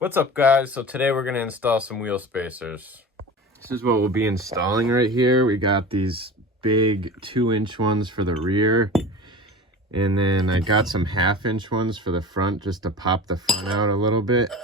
What's up, guys? So today we're going to install some wheel spacers. This is what we'll be installing right here. We got these big 2-inch ones for the rear, and then I got some 1/2-inch ones for the front just to pop the front out a little bit,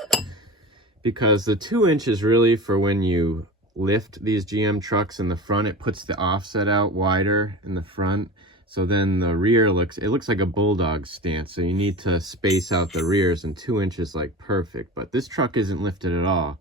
because the 2-inch is really for when you lift these GM trucks in the front. It puts the offset out wider in the front, so then the rear looks like a bulldog stance. So you need to space out the rears, and 2 inches like perfect. But this truck isn't lifted at all,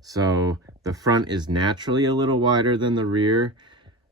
so the front is naturally a little wider than the rear.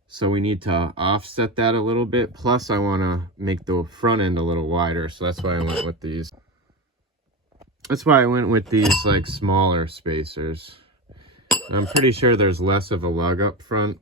So we need to offset that a little bit. Plus I want to make the front end a little wider, so that's why I went with these. Like smaller spacers. I'm pretty sure there's less of a lug up front.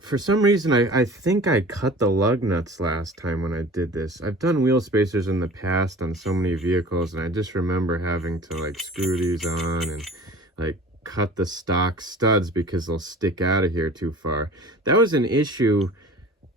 For some reason, I think I cut the lug nuts last time when I did this. I've done wheel spacers in the past on so many vehicles, and I just remember having to like screw these on and like cut the stock studs because they'll stick out of here too far. That was an issue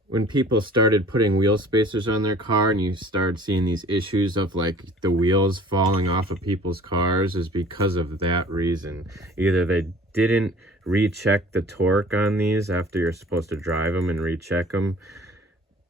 when people started putting wheel spacers on their car, and you started seeing these issues of like the wheels falling off of people's cars, is because of that reason. Either they didn't recheck the torque on these after you're supposed to drive them and recheck them.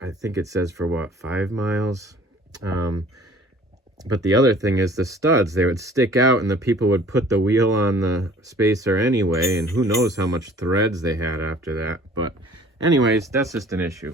I think it says for what, 5 miles? But the other thing is the studs, they would stick out and the people would put the wheel on the spacer anyway, and who knows how much threads they had after that. But anyways, that's just an issue.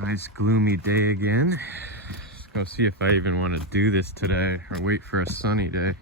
Nice gloomy day again. Let's go see if I even want to do this today or wait for a sunny day.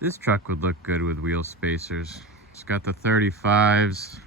This truck would look good with wheel spacers. It's got the 35s.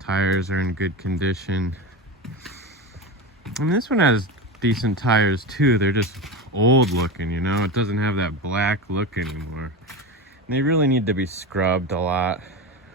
Tires are in good condition. I mean, this one has decent tires too. They're just old looking, you know? It doesn't have that black look anymore. And they really need to be scrubbed a lot.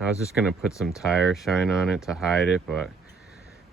I was just gonna put some tire shine on it to hide it, but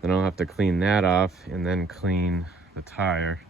then I'll have to clean that off and then clean the tire.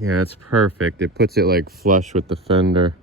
Yeah, it's perfect. It puts it like flush with the fender.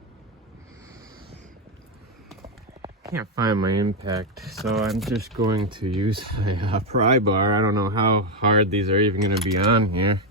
Can't find my impact, so I'm just going to use a pry bar. I don't know how hard these are even gonna be on here.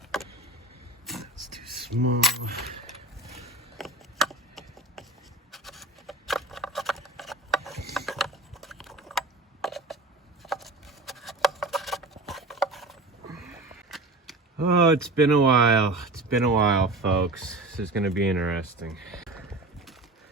It's too small. Oh, it's been a while. It's been a while, folks. This is gonna be interesting.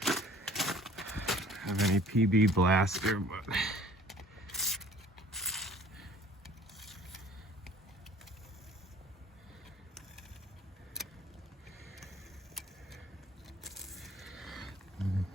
Have any PB blaster, but in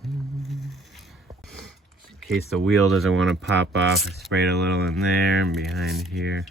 case the wheel doesn't want to pop off, I sprayed a little in there and behind here.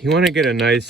You want to get a nice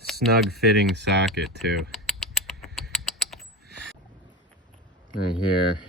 snug fitting socket too. Right here.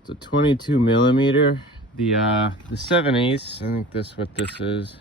It's a 22 millimeter. The 7/8, I think that's what this is.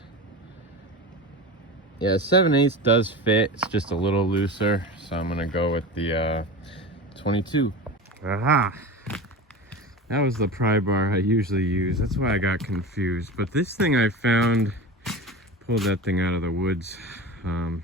Yeah, 7/8 does fit. It's just a little looser, so I'm gonna go with the 22. Aha! That was the pry bar I usually use. That's why I got confused. But this thing I found, pulled that thing out of the woods a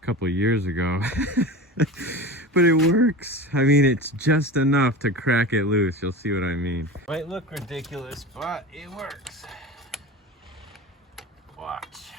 couple of years ago. But it works. I mean, it's just enough to crack it loose. You'll see what I mean. Might look ridiculous, but it works. Watch.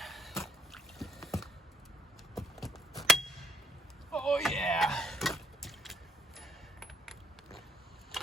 Oh yeah.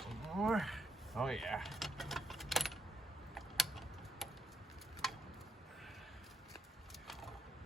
One more. Oh yeah.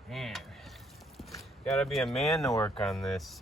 Man, gotta be a man to work on this.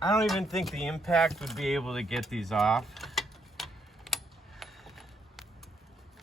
I don't even think the impact would be able to get these off.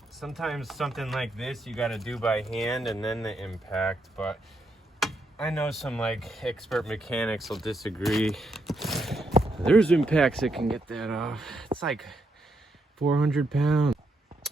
Sometimes something like this you gotta do by hand and then the impact, but I know some like expert mechanics will disagree. There's impacts that can get that off. It's like 400 pounds.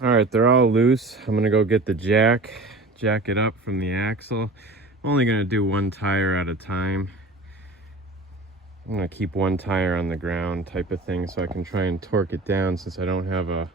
All right, they're all loose. I'm gonna go get the jack it up from the axle. I'm only gonna do one tire at a time. I'm gonna keep one tire on the ground type of thing so I can try and torque it down, since I don't have a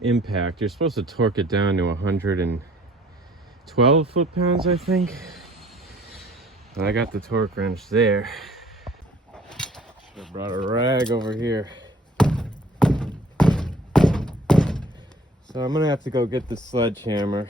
impact. You're supposed to torque it down to 112 foot-pounds, I think. But I got the torque wrench there. I brought a rag over here. So I'm gonna have to go get the sledgehammer.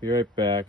Be right back.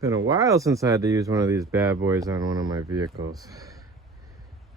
Been a while since I had to use one of these bad boys on one of my vehicles.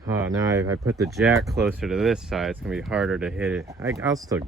Oh, now if I put the jack closer to this side, it's gonna be harder to hit it. I'll still.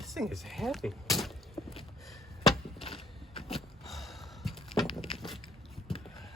This thing is heavy. I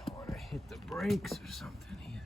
don't want to hit the brakes or something either.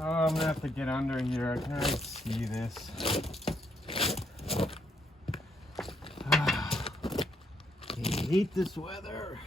Oh, I'm gonna have to get under here. I can't see this. I hate this weather.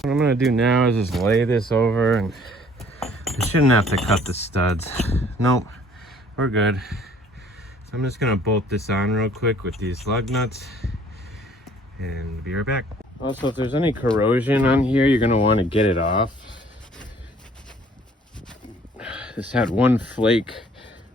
What I'm gonna do now is just lay this over, and I shouldn't have to cut the studs. Nope, we're good. So I'm just gonna bolt this on real quick with these lug nuts and be right back. Also, if there's any corrosion on here, you're gonna want to get it off. This had one flake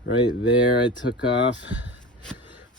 right there I took off.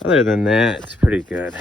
Other than that, it's pretty good.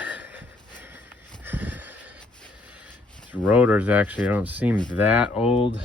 Rotors actually don't seem that old,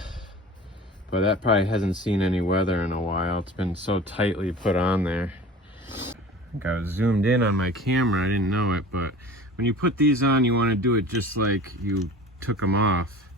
but that probably hasn't seen any weather in a while. It's been so tightly put on there. I think I was zoomed in on my camera, I didn't know it, but when you put these on, you want to do it just like you took them off.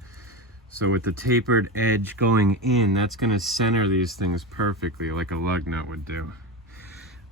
So with the tapered edge going in, that's going to center these things perfectly like a lug nut would do.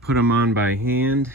Put them on by hand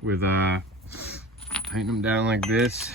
with tighten them down like this.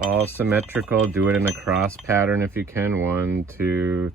All symmetrical. Do it in a cross pattern if you can. 1, 2,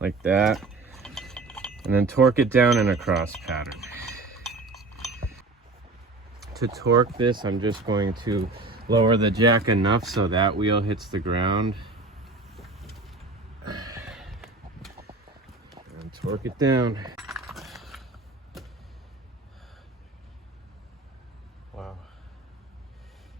like that. And then torque it down in a cross pattern. To torque this, I'm just going to lower the jack enough so that wheel hits the ground. And torque it down. Wow.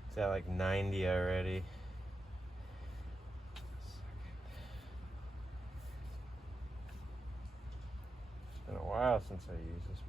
It's at like 90 already. It's been a while since I used this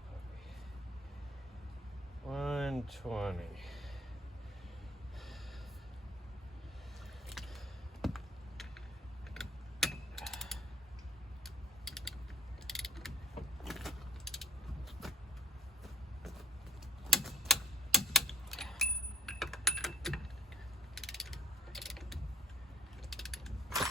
puppy. 120.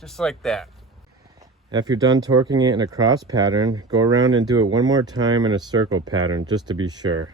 Just like that. After you're done torquing it in a cross pattern, go around and do it one more time in a circle pattern just to be sure.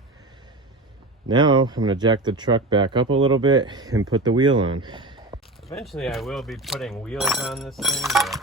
Now I'm going to jack the truck back up a little bit and put the wheel on. Eventually I will be putting wheels on this thing, but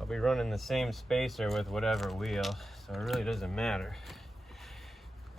I'll be running the same spacer with whatever wheel, so it really doesn't matter.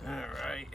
Alright.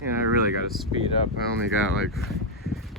Yeah, I really gotta speed up. I only got like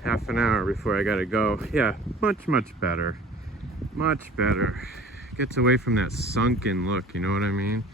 half an hour before I gotta go. Yeah, much better. Much better. Gets away from that sunken look, you know what I mean?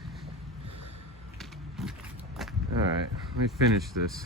Alright, let me finish this.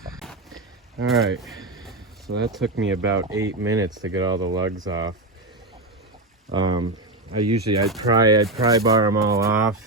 Alright, so that took me about 8 minutes to get all the lugs off. I'd pry bar them all off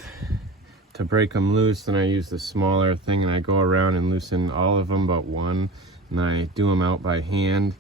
to break them loose, then I use the smaller thing and I go around and loosen all of them but one, and I do them out by hand.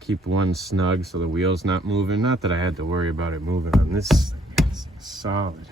Keep one snug so the wheel's not moving. Not that I had to worry about it moving on this thing. This thing's solid.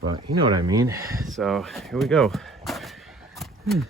But you know what I mean. So here we go.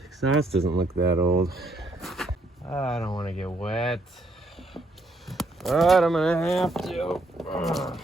Exhaust doesn't look that old. I don't want to get wet. But I'm gonna have to. Wow.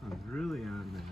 Sun's really on there.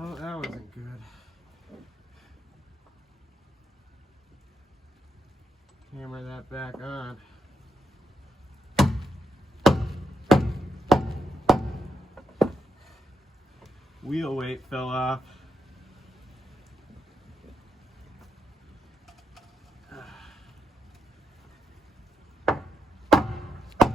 Oh, that wasn't good. Hammer that back on. Wheel weight fell off.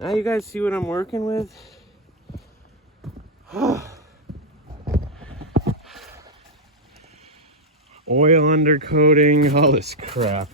Now you guys see what I'm working with? Oil undercoating, all this crap.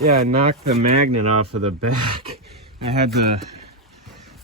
Yeah, I knocked the magnet off of the back. I had to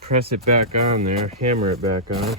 press it back on there, hammer it back on.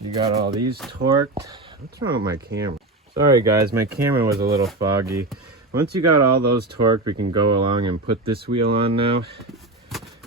You got all these torqued. What's wrong with my camera? Sorry guys, my camera was a little foggy. Once you got all those torqued, we can go along and put this wheel on now.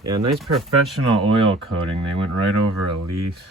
Yeah, nice professional oil coating. They went right over a leaf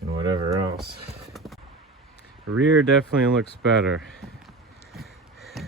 and whatever else. The rear definitely looks better. I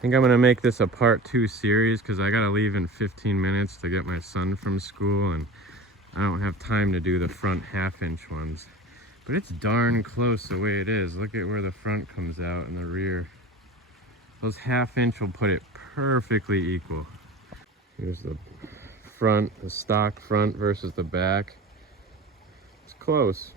think I'm gonna make this a part 2 series because I gotta leave in 15 minutes to get my son from school and I don't have time to do the front 1/2-inch ones. But it's darn close the way it is. Look at where the front comes out and the rear. Those 1/2-inch will put it perfectly equal. Here's the front, the stock front versus the back. It's close.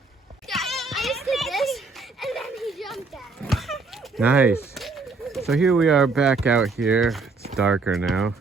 I just did this, and then he jumped at it. Nice. So here we are back out here. It's darker now.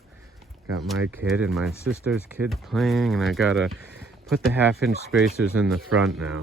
Got my kid and my sister's kid playing, and I gotta put the 1/2-inch spacers in the front now.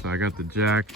So I got the jack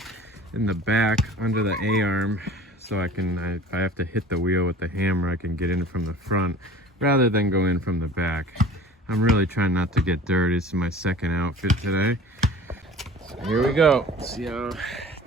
in the back under the A-arm, so if I have to hit the wheel with the hammer, I can get in from the front rather than go in from the back. I'm really trying not to get dirty. This is my second outfit today. So here we go. Let's see how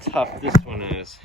tough this one is.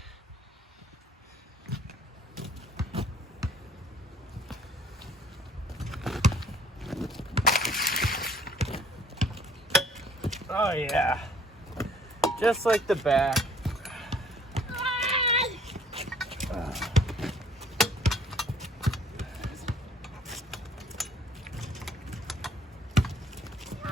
Oh yeah, just like the back.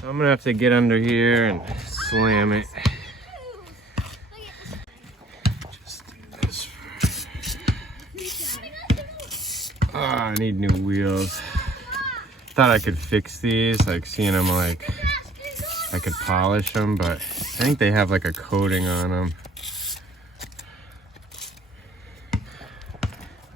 So I'm gonna have to get under here and slam it. Just do this first. Oh, I need new wheels. Thought I could fix these, like seeing them, like I could polish them, but I think they have like a coating on them.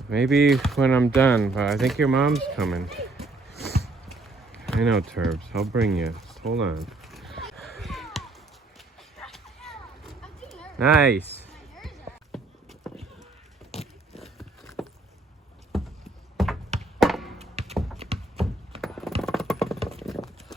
Maybe when I'm done, but I think your mom's coming. I know, Turbs. I'll bring you. Just hold on. Nice.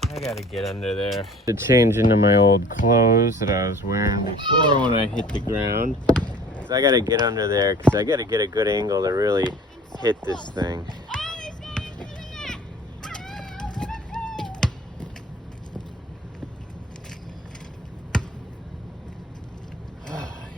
I gotta get under there to change into my old clothes that I was wearing before when I hit the ground. So I gotta get under there because I gotta get a good angle to really hit this thing.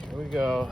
Here we go.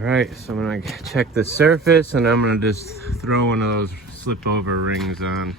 All right, so I'm gonna check the surface and I'm gonna just throw one of those slip over rings on.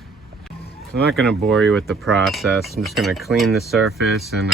So I'm not gonna bore you with the process. I'm just gonna clean the surface and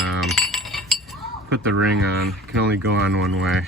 put the ring on. It can only go on one way.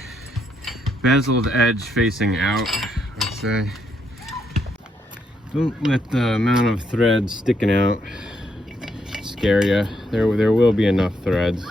Bezeled edge facing out, let's say. Don't let the amount of threads sticking out scare you. There will be enough threads.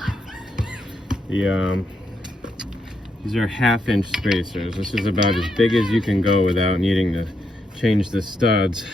These are 1/2 inch spacers. This is about as big as you can go without needing to change the studs.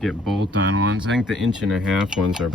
Get bolt-on ones. I think the 1.5 inch ones are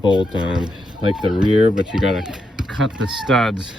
bolt-on, like the rear, but you gotta cut the studs.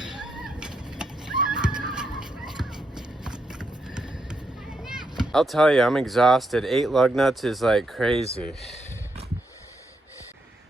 I'll tell you, I'm exhausted. 8 lug nuts is like crazy.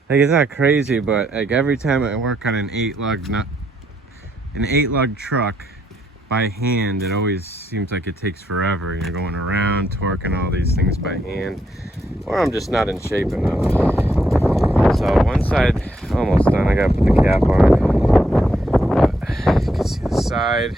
Like, it's not crazy, but like every time I work on an 8 lug truck by hand, it always seems like it takes forever. You're going around torquing all these things by hand, or I'm just not in shape enough. So one side almost done. I gotta put the cap on. But you can see the side.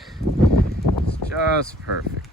It's just perfect.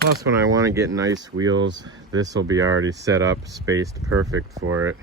Plus, when I want to get nice wheels, this will be already set up, spaced perfect for it.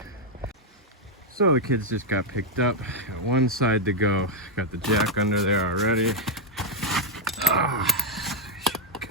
So the kids just got picked up. Got one side to go. Got the jack under there already. Ah, good.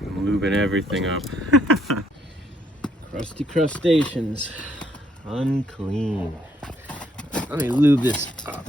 I'm lubing everything up. Crusty crustaceans. Unclean. Let me lube this up.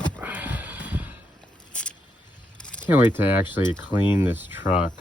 Can't wait to actually clean this truck.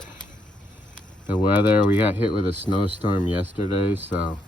The weather, we got hit with a snowstorm yesterday, so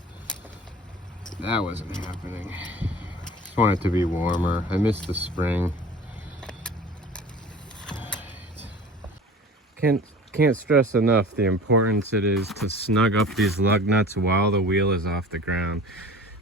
that wasn't happening. Just want it to be warmer. I missed the spring. Can't stress enough the importance it is to snug up these lug nuts while the wheel is off the ground.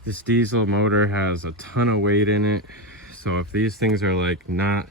This diesel motor has a ton of weight in it, so if these things are like not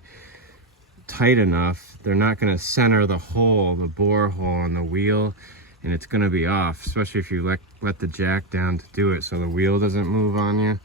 tight enough, they're not going to center the hole, the bore hole on the wheel, and it's going to be off, especially if you let the jack down to do it so the wheel doesn't move on you.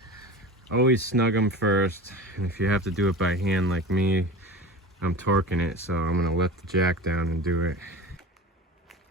Always snug them first, and if you have to do it by hand like me, I'm torquing it, so I'm going to let the jack down and do it.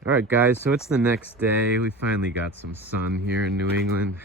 All right guys, so it's the next day. We finally got some sun here in New England.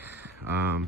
I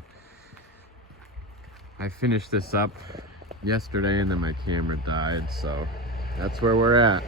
finished this up yesterday and then my camera died, so that's where we're at.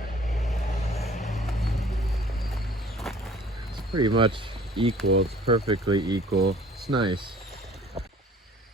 It's pretty much equal. It's perfectly equal. It's nice.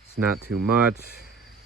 It's not too much,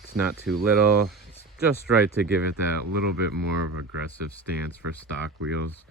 it's not too little. It's just right to give it that little bit more of aggressive stance for stock wheels.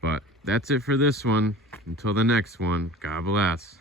But that's it for this one. Until the next one, God bless.